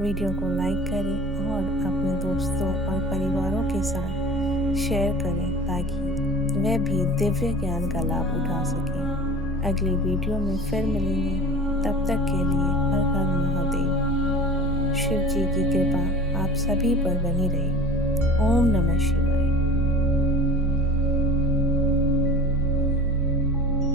वीडियो को लाइक करें और अपने दोस्तों और परिवारों के साथ शेयर करें ताकि वे भी दिव्य ज्ञान का लाभ उठा सकें। अगली वीडियो में फिर मिलेंगे, तब तक के लिए हर हर महादेव। शिव जी की कृपा आप सभी पर बनी रहे। ओम नमः शिवाय।